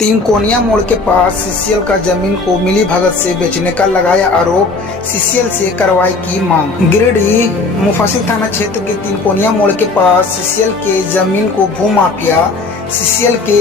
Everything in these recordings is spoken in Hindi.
तीन कोनिया मोड़ के पास सीसीएल का जमीन को मिली भगत से बेचने का लगाया आरोप, सीसीएल से कार्रवाई की मांग। गिरिडीह मुफस्सिल थाना क्षेत्र के तीन कोनिया मोड़ के पास सीसीएल के जमीन को भूमाफिया सीसीएल के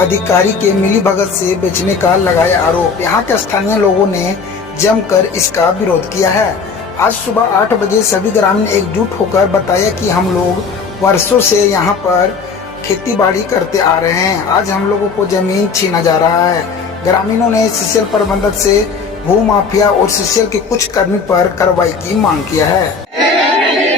अधिकारी के मिली भगत से बेचने का लगाया आरोप। यहाँ के स्थानीय लोगों ने जमकर इसका विरोध किया है। आज सुबह 8 बजे सभी ग्रामीण एकजुट होकर बताया कि हम लोग वर्षों से यहाँ पर खेती बाड़ी करते आ रहे हैं, आज हम लोगों को जमीन छीना जा रहा है। ग्रामीणों ने सीसीएल प्रबंधक से भू माफिया और सीसीएल के कुछ कर्मी पर कार्रवाई की मांग किया है।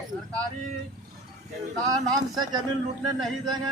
सरकारी नाम से जमीन लूटने नहीं देंगे।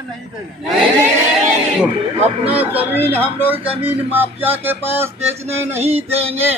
अपना जमीन हम लोग जमीन माफिया के पास बेचने नहीं देंगे।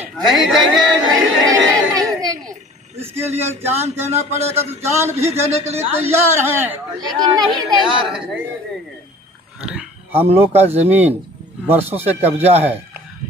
इसके लिए जान देना पड़ेगा, तो जान भी देने के लिए तैयार हैं, लेकिन नहीं देंगे। हम लोग का जमीन वर्षों से कब्जा है।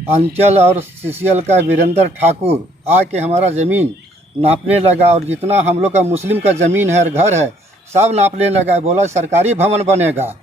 अंचल और सीसीएल का वीरेंद्र ठाकुर आके हमारा जमीन नापने लगा और जितना हम लोग का मुस्लिम का जमीन है, घर है, सब नापने लगा। बोला सरकारी भवन बनेगा।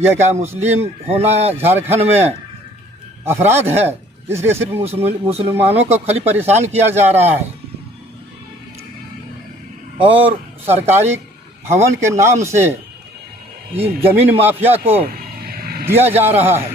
यह क्या मुस्लिम होना झारखंड में अपराध है, इसलिए सिर्फ मुसलमानों को खाली परेशान किया जा रहा है और सरकारी भवन के नाम से ये जमीन माफिया को दिया जा रहा है,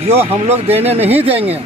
जो हम लोग देने नहीं देंगे।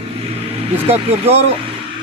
इसका पुरजोर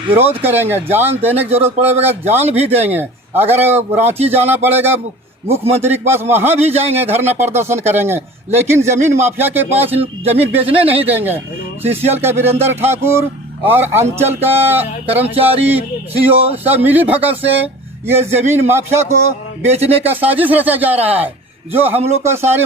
विरोध करेंगे। जान देने की जरूरत पड़ेगा, जान भी देंगे। अगर रांची जाना पड़ेगा मुख्यमंत्री के पास, वहाँ भी जाएंगे, धरना प्रदर्शन करेंगे, लेकिन जमीन माफिया के पास जमीन बेचने नहीं देंगे। सीसीएल का वीरेंद्र ठाकुर और अंचल का कर्मचारी सीओ सब मिली भगत से ये जमीन माफिया को बेचने का साजिश रचा जा रहा है, जो हम लोग का सारे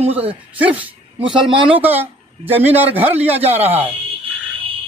सिर्फ मुसलमानों का जमीन और घर लिया जा रहा है।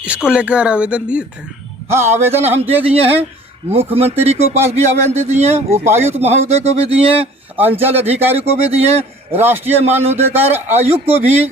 इसको लेकर आवेदन दिए थे। हाँ, आवेदन हम दे दिए हैं। मुख्यमंत्री के पास भी आवेदन दे दिए, उपायुक्त महोदय को भी दिए, अंचल अधिकारी को भी दिए, राष्ट्रीय मानवाधिकार आयुक्त को भी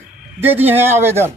दे दिए हैं आवेदन।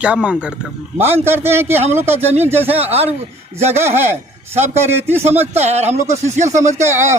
क्या मांग करते हैं? मांग करते हैं कि हम लोग का जमीन जैसे हर जगह है, सबका रेती समझता है और हम लोग को सीसीएल समझ के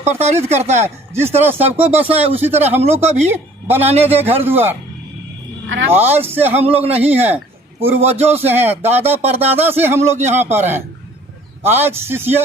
प्रताड़ित करता है। जिस तरह सबको बसा है, उसी तरह हम लोग को भी बनाने दे घर द्वार। आज से हम लोग नहीं हैं, पूर्वजों से हैं, दादा परदादा से हम लोग यहाँ पर हैं। आज सीसीएल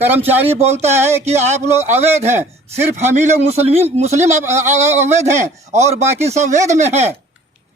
कर्मचारी बोलता है कि आप लोग अवैध हैं, सिर्फ हम ही लोग मुस्लिम अवैध हैं और बाकी सब वैध में है।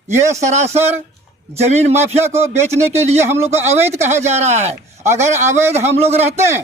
ये सरासर जमीन माफिया को बेचने के लिए हम लोग को अवैध कहा जा रहा है। अगर अवैध हम लोग रहते हैं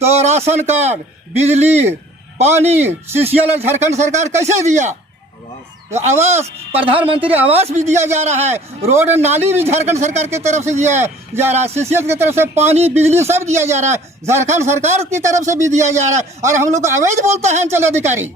तो राशन कार्ड, बिजली, पानी सीसीएल और झारखंड सरकार कैसे दिया? तो आवास, प्रधानमंत्री आवास भी दिया जा रहा है, रोड नाली भी झारखंड सरकार की तरफ से दिया जा रहा है, सीसीएल की तरफ से पानी बिजली सब दिया जा रहा है, झारखंड सरकार की तरफ से भी दिया जा रहा है, और हम लोग को अवैध बोलता है अंचल अधिकारी।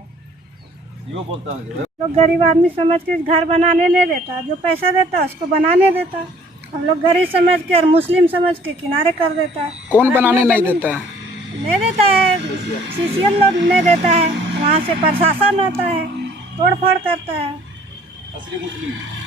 लोग गरीब आदमी समझ के घर बनाने नहीं देता, जो पैसा देता है उसको बनाने देता। हम लोग गरीब समझ के और मुस्लिम समझ के किनारे कर देता है। कौन बनाने नहीं देता है? नहीं देता है, सीसीएल लोग नहीं देता है, वहाँ से प्रशासन आता है, तोड़ फोड़ करता है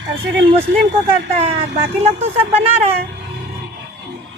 और सिर्फ मुस्लिम को करता है, और बाकी लोग तो सब बना रहे हैं।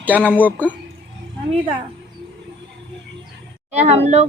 क्या नाम हुआ आपका? हमीदा। हम लोग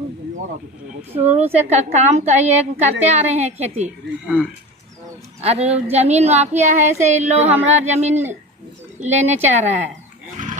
शुरू से काम ये करते आ रहे हैं खेती, और जमीन माफिया है से इन लोग हमारा जमीन लेने चाह रहा है,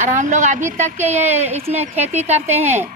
और हम लोग अभी तक के ये इसमें खेती करते हैं,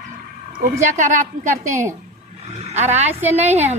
उपजा करते हैं, और आज से नहीं है।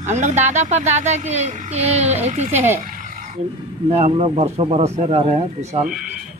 हम लोग दादा पर दादा के से है। हम लोग बरसों बरस से रह रहे हैं, 2 साल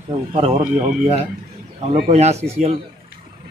से ऊपर हो गया है। हम लोग को यहाँ सीसीएल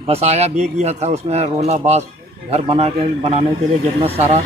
बसाया भी गया था, उसमें रोला बास घर बनाने के लिए जितना सारा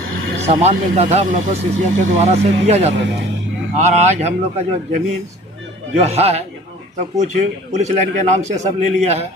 सामान मिलता था हम लोग को सीसीएल के द्वारा से दिया जाता था। और आज हम लोग का जो ज़मीन जो है तो कुछ पुलिस लाइन के नाम से सब ले लिया है,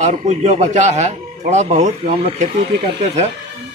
और कुछ जो बचा है थोड़ा बहुत जो हम लोग खेती उती करते थे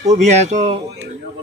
वो भी है। तो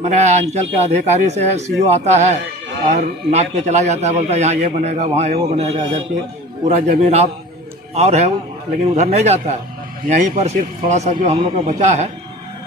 मैंने अंचल के अधिकारी से सीओ आता है और नाप के चला जाता है, बोलता है यहाँ ये बनेगा, वहाँ ये वो बनेगा, जबकि पूरा ज़मीन आप और है लेकिन उधर नहीं जाता है। यहीं पर सिर्फ थोड़ा सा जो हम लोग का बचा है,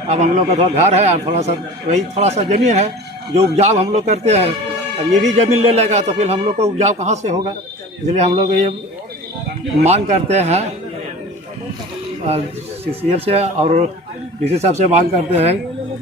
अब हम लोग का थोड़ा घर है और थोड़ा सा ज़मीन है जो उपजाऊ हम लोग करते हैं। अब ये भी ज़मीन ले लेगा तो फिर हम लोग को उपजाऊ कहाँ से होगा? इसलिए हम लोग ये मांग करते हैं सीसीएल से और डीसी साहब से मांग करते हैं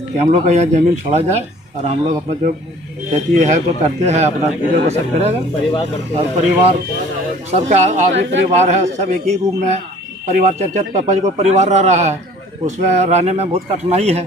कि हम लोग का यह ज़मीन छोड़ा जाए और हम लोग अपना जो खेती है वो करते हैं, अपना गुजर बसर करेगा। और परिवार सबका आगे परिवार है, सब एक ही रूम में परिवार 4-4 को परिवार रह रहा है, उसमें रहने में बहुत कठिनाई है।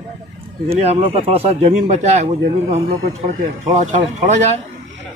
इसलिए हम लोग का थोड़ा सा ज़मीन बचा है, वो ज़मीन को हम लोग को छोड़ के छोड़ा जाए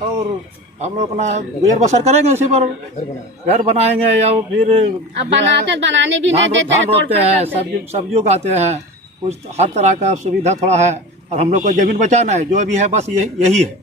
और हम लोग अपना गुजर बसर करेंगे। इसी पर घर बनाएंगे या फिर अब बनाने भी नहीं देते हैं, रोपते हैं, सब्जी उगाते हैं, कुछ हर तरह का सुविधा थोड़ा है। और हम लोग को ज़मीन बचाना है, जो भी है बस यही है।